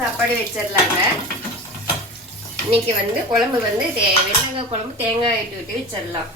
சாப்பாடு வச்சிடலாங்க. இன்னைக்கு வந்து குழம்பு வந்து வெங்காய குழம்பு தேங்காய் விட்டு வச்சிடலாம்.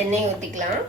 எண்ணெய் ஊற்றிக்கலாம்.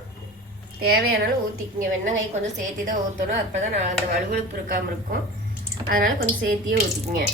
தேவையானாலும் ஊற்றிக்கிங்க. வெண்ணெய் கொஞ்சம் சேர்த்து தான் ஊற்றணும். அப்போ தான் நான் அந்த வலுவலுப்பு இருக்காமல் இருக்கும். அதனால் கொஞ்சம் சேர்த்தியே ஊற்றிக்கிங்க.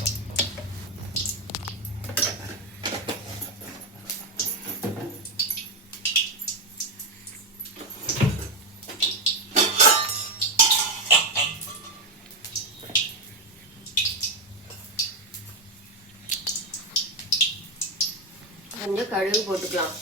கொஞ்சம் கடுகு போட்டுக்கலாம்.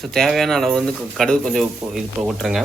ஸோ தேவையான அளவு வந்து கடுகு கொஞ்சம் இது போட்டுருங்க.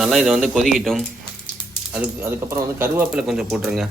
நல்லா இதை வந்து கொதிக்கிட்டும். அதுக்கப்புறம் வந்து கருவேப்பிலை கொஞ்சம் போட்டுருங்க.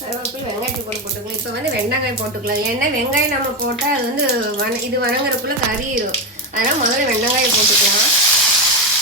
கருவேப்பிலை வெங்காயத்துக்கு போட்டுக்கலாம். இப்போ வந்து வெண்டைக்காய் போட்டுக்கலாம். ஏன்னா வெங்காயம் நம்ம போட்டால் அது வந்து இது வணங்குறதுக்குள்ளே கறியிடும். அதனால் முதல்ல வெண்டைக்காயை போட்டுக்கலாம்.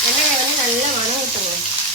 வெண்டைக்காய் வந்து நல்லா வணங்கிட்டுங்க.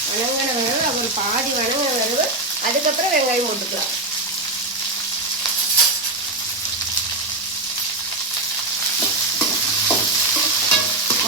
வணங்கின வரவு அப்புறம் பாதி வணங்கின வரவு அதுக்கப்புறம் வெங்காயம் போட்டுக்கலாம்.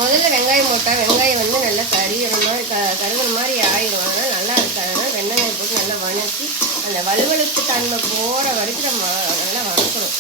முதல்ல வெங்காயம் போட்டால் வெங்காயம் வந்து நல்லா கருகிற மாதிரி ஆயிடும். அதனால் நல்லா இருக்காது. அதனால் வெங்காயம் போட்டு நல்லா வணக்கி அந்த வலுவலுப்பு தன்மை போகிற வரைக்கும் நம்ம நல்லா வணக்கணும்.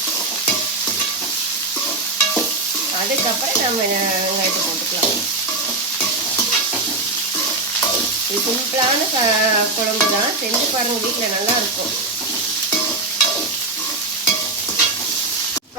அதுக்கப்புறம் நம்ம வெங்காயத்தை போட்டுக்கலாம். இது சிம்பிளான குழம்பு தான். செஞ்சு பாருங்கள், வீட்டில் நல்லா இருக்கும்.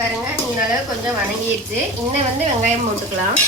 பாருங்க, இந்த அளவு கொஞ்சம் வணங்கிடுச்சு. இன்னும் வந்து வெங்காயம் போட்டுக்கலாம்.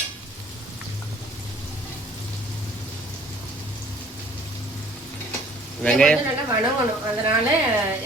வெங்காயம் நல்லா வணங்கணும். அதனால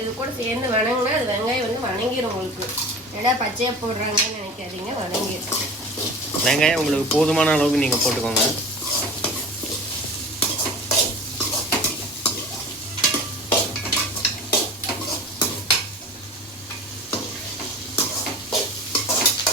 இது கூட சேர்ந்து வணங்கினா அது வெங்காயம் வந்து வணங்கிடும். உங்களுக்கு ஏன்னா பச்சையா போடுறாங்கன்னு நினைக்காதீங்க, வணங்கிடும். வெங்காயம் உங்களுக்கு போதுமான அளவுக்கு நீங்கள் போட்டுக்கோங்க.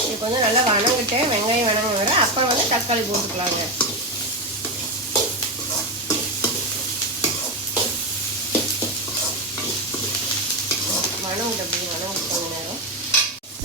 இது கொஞ்சம் நல்லா வணங்கிட்டு வெங்காயம் வணங்க வர அப்போ வந்து தக்காளி போட்டுக்கலாங்க.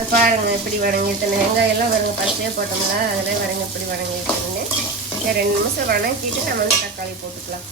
இப்போ பாருங்க எப்படி வணங்கிட்டு வெங்காயம் எல்லாம் வருங்க. பச்சையாக போட்டோம்ல அதில் வரங்க எப்படி வணங்கிட்டுன்னு 2 நிமிஷம் வணங்கிட்டு நம்ம வந்து தக்காளி போட்டுக்கலாம்.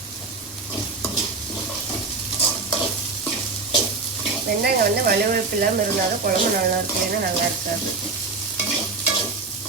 வெங்காயம் வந்து வலுவழுப்பு இல்லாமல் இருந்தாலும் குழம்பு நல்லா இருக்கும். ஏன்னா நல்லா இருக்காது.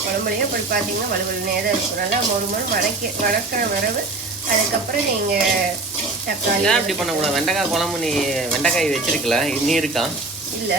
குழம்புலையும் அப்படி பார்த்தீங்கன்னா வலுவலுனே தான் இருக்கும். நல்லா மொறு வதக்கிற வரவு அதுக்கப்புறம் நீங்கள் தக்காளி. அப்படி பண்ணக்கூடாது. வெண்டைக்காய் குழம்பு நீ வெண்டைக்காய் வச்சிருக்கல, இன்னும் இருக்கா? இல்லை,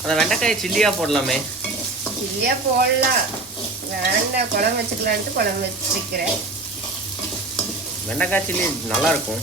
அந்த வெண்டைக்காய் சில்லியாக போடலாமே. சில்லியாக போடலாம். வேண்டாம், குழம்பு வச்சுக்கலான்ட்டு குழம்பு வச்சுக்கிறேன். வெண்டைக்காய் சில்லி நல்லா இருக்கும்.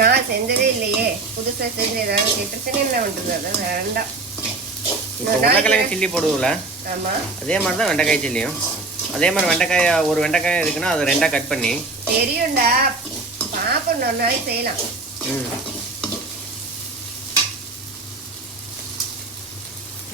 நான் செஞ்சதே இல்லையே, புதுசாக செஞ்சு ஏதாவது கெட்டுச்சுன்னு என்ன பண்ணுறது? அதான் வேண்டாம். உருளைக்கிழங்கு சில்லி போடுவோம்ல, ஆமாம், அதே மாதிரி தான் வெண்டைக்காய் சில்லியும். அதே மாதிரி ஒரு வெண்டைக்காய் இருக்குன்னா அதை 2ஆக கட் பண்ணி. தெரியும்டா, பாப்போம், ஒரு நாளைக்கு செய்யலாம்.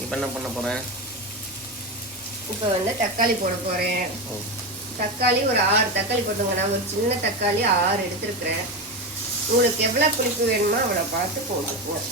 இப்போ என்ன பண்ண போகிறேன்? இப்போ வந்து தக்காளி போட போகிறேன். தக்காளி ஒரு 6 தக்காளி போட்டுங்க. நான் ஒரு சின்ன தக்காளி 6 எடுத்துருக்குறேன். உங்களுக்கு எவ்வளோ புளிப்பு வேணுமோ அவ்வளோ பார்த்து போட்டுக்கோங்க.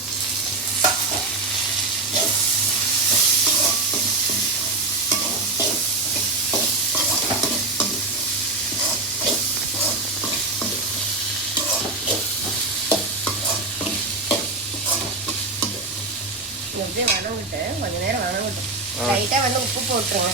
அப்படியே வணங்கிட்டு கொஞ்ச நேரம் வணங்கட்டும். லைட்டாக வந்து உப்பு போட்டுருங்க.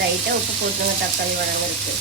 லைட்டாக உப்பு போட்டுருங்க தக்காளி வணங்குறதுக்கு.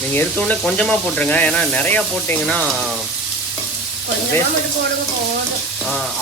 நீங்கள் எடுத்தோடனே கொஞ்சமாக போட்டுருங்க. ஏன்னா நிறையா போட்டிங்கன்னா கொஞ்சமாக மட்டும் போடுங்க போதும்.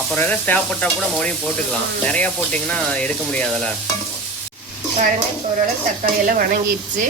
அப்புறம் எதாவது தேவைப்பட்டால் கூட மறுபடியும் போட்டுக்கலாம். நிறையா போட்டிங்கன்னா எடுக்க முடியாதுல்ல. பாருங்க, இப்போ ஓரளவுக்கு தக்காளி எல்லாம் வணங்கிடுச்சு.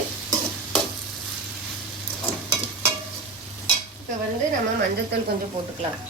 இப்போ வந்து நம்ம மஞ்சள் தூள் கொஞ்சம் போட்டுக்கலாம்.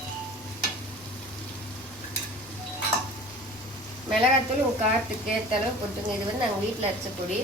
மிளகாத்தூள் உங்கள் காரத்துக்கு ஏற்ற அளவு போட்டுங்க. இது வந்து நாங்கள் வீட்டில் அரைச்ச பொடி.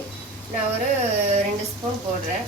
நான் ஒரு 2 ஸ்பூன் போடுறேன்.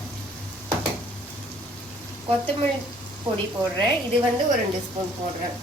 கொத்தமல்லி பொடி போடுறேன். இது வந்து ஒரு 2 ஸ்பூன் போடுறேன்.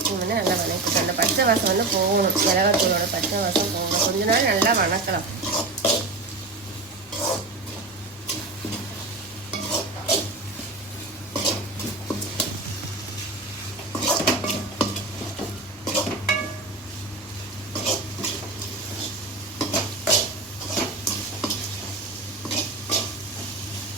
இது வந்து நல்லா வணக்கிட்டு அந்த பச்சை வாசம் வந்து போகணும். மிளகாத்தூளோட பச்சை வாசம் போகணும். கொஞ்ச நாள் நல்லா வணக்கலாம்.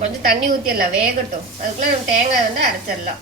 கொஞ்சம் தண்ணி ஊற்றிடலாம், வேகட்டும். அதுக்குள்ள நம்ம தேங்காய் வந்து அரைச்சிடலாம்.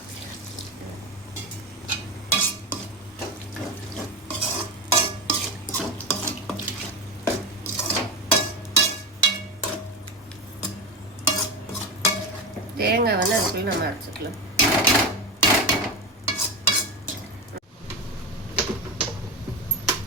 தேங்காய் வந்து அதுக்குள்ள நம்ம அரைச்சிக்கலாம்.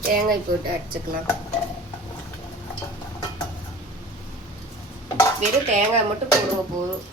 தேங்காய் போட்டு அரைச்சிக்கலாம். வெறும் தேங்காய் மட்டும் போடுங்க போதும்.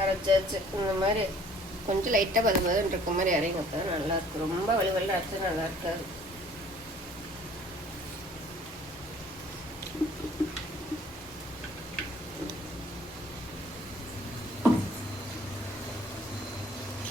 அரைச்சாச்சு. இந்த மாதிரி கொஞ்சம் லைட்டாக பதம் இருக்க மாதிரி அரைங்க. தான் நல்லா இருக்கும். ரொம்ப வலிவெல்லாம் அரைச்சா நல்லா இருக்காது.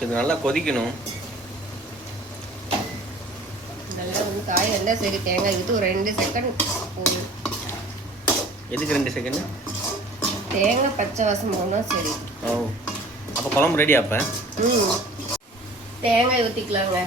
இது நல்லா கொதிக்கணும். நல்லா வந்து காய் வந்தால் சரி. தேங்காய் இது ஒரு 2 செகண்ட் போதும். எதுக்கு 2 செகண்ட்? தேங்காய் பச்சை வாசம் போனால் சரி. ஓ, அப்போ குழம்பு ரெடி. அப்போ தேங்காய் ஊற்றிக்கலாங்க.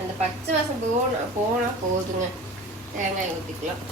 அந்த பச்சை வாசம் போனால் போதுங்க. தேங்காய் ஊற்றிக்கலாம்.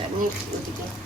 தண்ணி ஊற்றிக்கலாம்.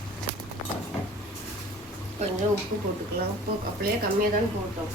கொஞ்சம் உப்பு போட்டுக்கலாம். உப்பு அப்படியே கம்மியாக தானே போட்டோம்.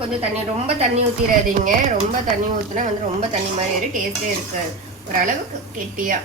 கொஞ்சம் தண்ணி, ரொம்ப தண்ணி ஊற்றிடாதீங்க. ரொம்ப தண்ணி ஊற்றினா வந்து ரொம்ப தண்ணி மாதிரி ஆயிடும். டேஸ்டே இருக்காது. ஓரளவுக்கு கெட்டியா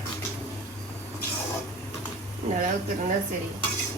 இந்த அளவுக்கு இருந்தால் சரி.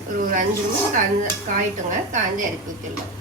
ஒரு 5 நிமிஷம் காயிட்டுங்க. காய்ஞ்சு இறக்கி ஊற்றிடலாம்.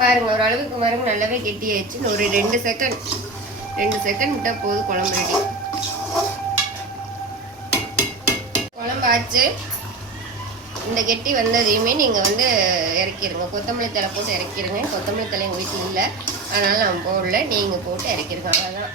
பாருங்க, ஓரளவுக்கு பாருங்க நல்லாவே கெட்டி ஆயிடுச்சு. ஒரு 2 செகண்ட் விட்டால் போதும். குழம்பு ரெடி. குழம்பு ஆச்சு. இந்த கெட்டி வந்ததையுமே நீங்கள் வந்து இறக்கிடுங்க. கொத்தமல்லி தழை போட்டு இறக்கிடுங்க. கொத்தமல்லி தழை எங்கள் வீட்டில் இல்லை, அதனால் நான் போடல. நீங்கள் போட்டு இறக்கிடுங்க. அவ்வளோதான்.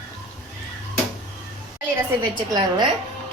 தக்காளி ரசம் வச்சுக்கலாங்க.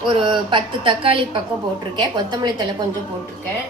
ஒரு 10 தக்காளி பக்கம் போட்டிருக்கேன். கொத்தமல்லி தழை கொஞ்சம் போட்டிருக்கேன்.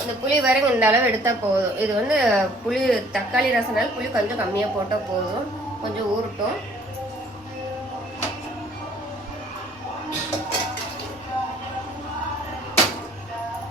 இந்த புளி வரங்க இந்த அளவு எடுத்தால் போதும். இது வந்து புளி தக்காளி ரசம்னால புளி கொஞ்சம் கம்மியாக போட்டால் போதும். கொஞ்சம் ஊறட்டும்.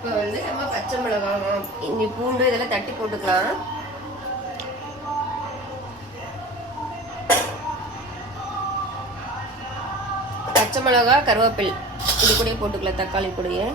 இப்போ வந்து நம்ம பச்சை மிளகாய், இஞ்சி, பூண்டு இதெல்லாம் தட்டி போட்டுக்கலாம். பச்சை மிளகாய், கருவேப்பில் இது கூட போட்டுக்கலாம். தக்காளி கூடயே.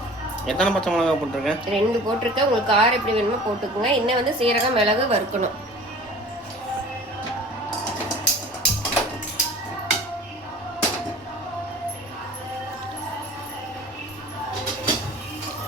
எத்தனை பச்சை மிளகாய் போட்டிருக்கேன்? 2 போட்டிருக்கேன். உங்களுக்கு காரம் எப்படி வேணுமோ போட்டுக்கோங்க. இன்னும் வந்து சீரகம், மிளகு வறுக்கணும்.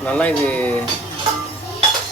நல்லா இது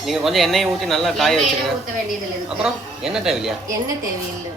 நீங்க கொஞ்சம் எண்ணெயை ஊற்றி நல்லா காய வச்சிருங்க. ஊற்ற வேண்டியதில்லை. அப்புறம் எண்ணெய் தேவையில்லையா? எண்ணெய் தேவையில்லை.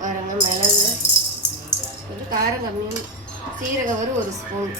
பாருங்க, மிளகு கொஞ்சம் காரம் கம்மி. சீரகம் ஒரு 1 ஸ்பூன்.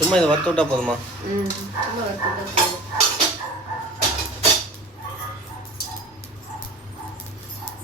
சும்மா இதை வறுத்து விட்டா போதுமா? சும்மா வறுத்து விட்டா போதும்.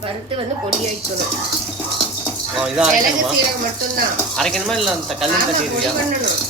வறுத்து வந்து பொடி வைக்கணும். மிளகு சீரகம் மட்டும்தான் அரைக்கணுமா? இல்லை அந்த கல்லில் தட்டிடுவியா? பண்ணணும்.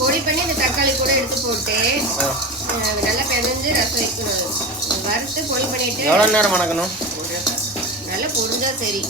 பொடி பண்ணி இந்த தக்காளி கூட எடுத்து போட்டு நல்லா பிணைஞ்சு ரசம் வைக்கணும். வறுத்து பொடி பண்ணிட்டு எவ்வளோ நேரம் வணக்கணும்? நல்லா பொரிஞ்சா சரி.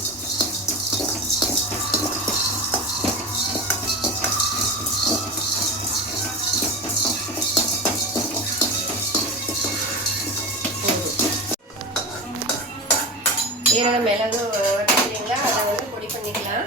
சீரகம், மிளகு வறுத்தீங்களா, அதை வந்து பொடி பண்ணிக்கலாம்.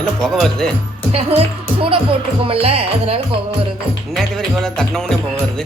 என்ன புகை வருது? கூட போட்டிருக்கோம்ல, அதனால புகை வருது. இன்னைக்கு வரைக்கும் இவ்வளோ தட்டினோடனே புகை வருது.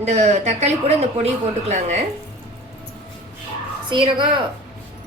இந்த தக்காளி கூட இந்த பொடியை போட்டுக்கலாங்க. சீரகம்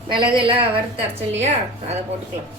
மிளகு எல்லாம் வறுத்து அரைச்சோம் இல்லையா, அதை போட்டுக்கலாம்.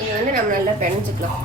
இது வந்து நம்ம நல்லா பிணைஞ்சிக்கலாம்.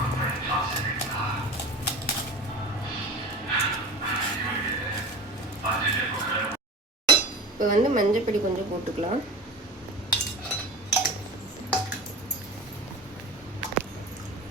இப்போ வந்து மஞ்சப்பொடி கொஞ்சம் போட்டுக்கலாம்.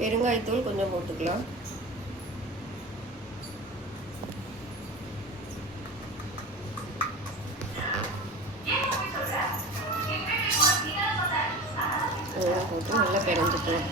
பெருங்காயத்தூள் கொஞ்சம் போட்டுக்கலாம். போட்டு நல்லா பிணைஞ்சிக்கலாம்.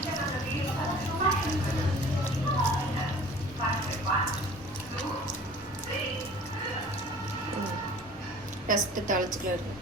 ஃபஸ்ட்டு தாளிச்சுக்கலாம் இருக்கு.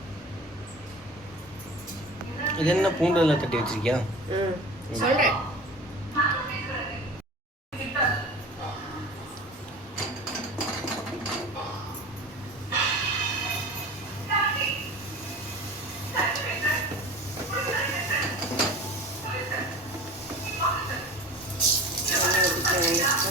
இது என்ன பூண்டு எல்லாம் தட்டி வச்சிருக்கியா? சொல்கிறேன்.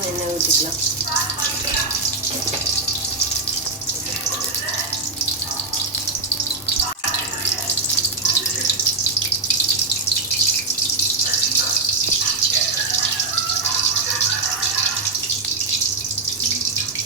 எண்ணெய் ஊற்றிக்கலாம்.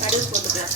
கடுகு போட்டுக்கலாம்.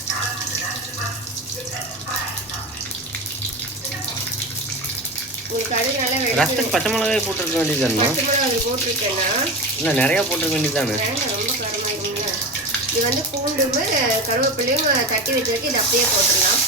உங்களுக்கு கடுகு நல்லா ரசத்துக்கு பச்சை மிளகாய் போட்டிருக்க வேண்டியது. பச்சை மிளகாய் போட்டிருக்கேன்னா இல்லை நிறையா போட்டிருக்க வேண்டியது தானே. ரொம்ப காரமாயிருங்களா? இது வந்து பூண்டும் கருவேப்பிலையும் தட்டி வச்சுருக்கு. இது அப்படியே போட்டுடலாம்.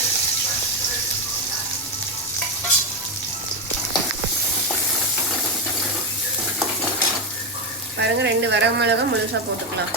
பாருங்க, 2 வரமிளகா முழுசா போட்டுக்கலாம்.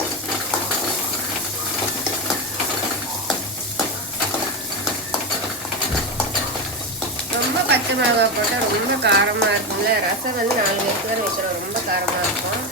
ரொம்ப பச்சை மிளகாய் போட்டால் ரொம்ப காரமாக இருக்கும்ல. ரசம் வந்து 4 பேருக்கு வேறு வைக்கிறோம், ரொம்ப காரமாக இருக்கும்.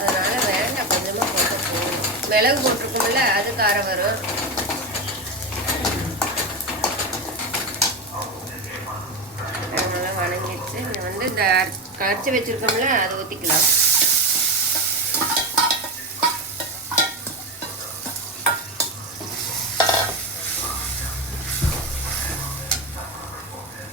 அதனால வேண்டாம், கொஞ்சமாக போட்டு போகணும். மிளகு போட்டிருக்கோம்ல, அது காரம் வரும். அதனால வணங்கிடுச்சு. இதை வந்து இந்த கரைச்சி வச்சிருக்கோம்ல, அதை ஊற்றிக்கலாம்.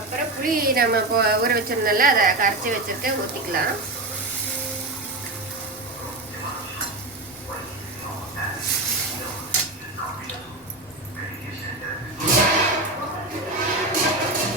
அப்புறம் புளி நம்ம ஊற வச்சிருந்தோம்ல, அதை கரைச்சி வச்சிருக்க ஊற்றிக்கலாம்.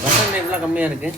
ரசம் இவ்வளோ கம்மியாக இருக்கு.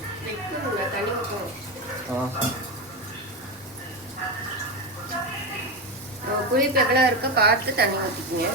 தண்ணி ஊற்றணும். புளி எவ்வளோ இருக்கோ பார்த்து தண்ணி ஊற்றிக்கிங்க.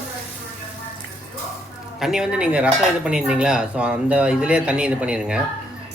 தண்ணி வந்து நீங்கள் ரசம் இது பண்ணியிருந்தீங்களா, ஸோ அந்த இதுலேயே தண்ணி இது பண்ணிடுங்க.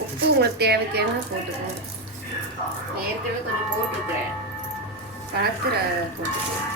உப்பு உங்களுக்கு தேவைக்கேன்னு போட்டுக்கோங்க. ஏற்கனவே கொஞ்சம் போட்டிருக்கிறேன், பார்த்து போட்டுக்கோங்க.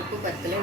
உப்பு பத்தல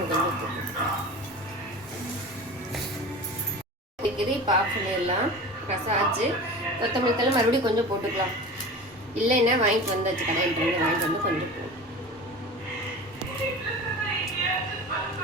இது பாஃப் பண்ணிடலாம். ரசம் ஆச்சு. கொத்தமல்லி தழை மறுபடியும் கொஞ்சம் போட்டுக்கலாம். இல்லைன்னா வாங்கிட்டு வந்தாச்சு, கடையில் இருந்து வாங்கிட்டு வந்து கொஞ்சம் போடும்.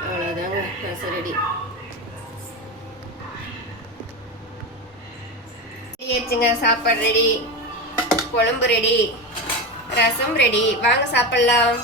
அவ்வளோதாங்க, ரசம் ரெடி ஆயிடுச்சுங்க. சாப்பாடு ரெடி, குழம்பு ரெடி, ரசம் ரெடி. வாங்க சாப்பிடலாம்.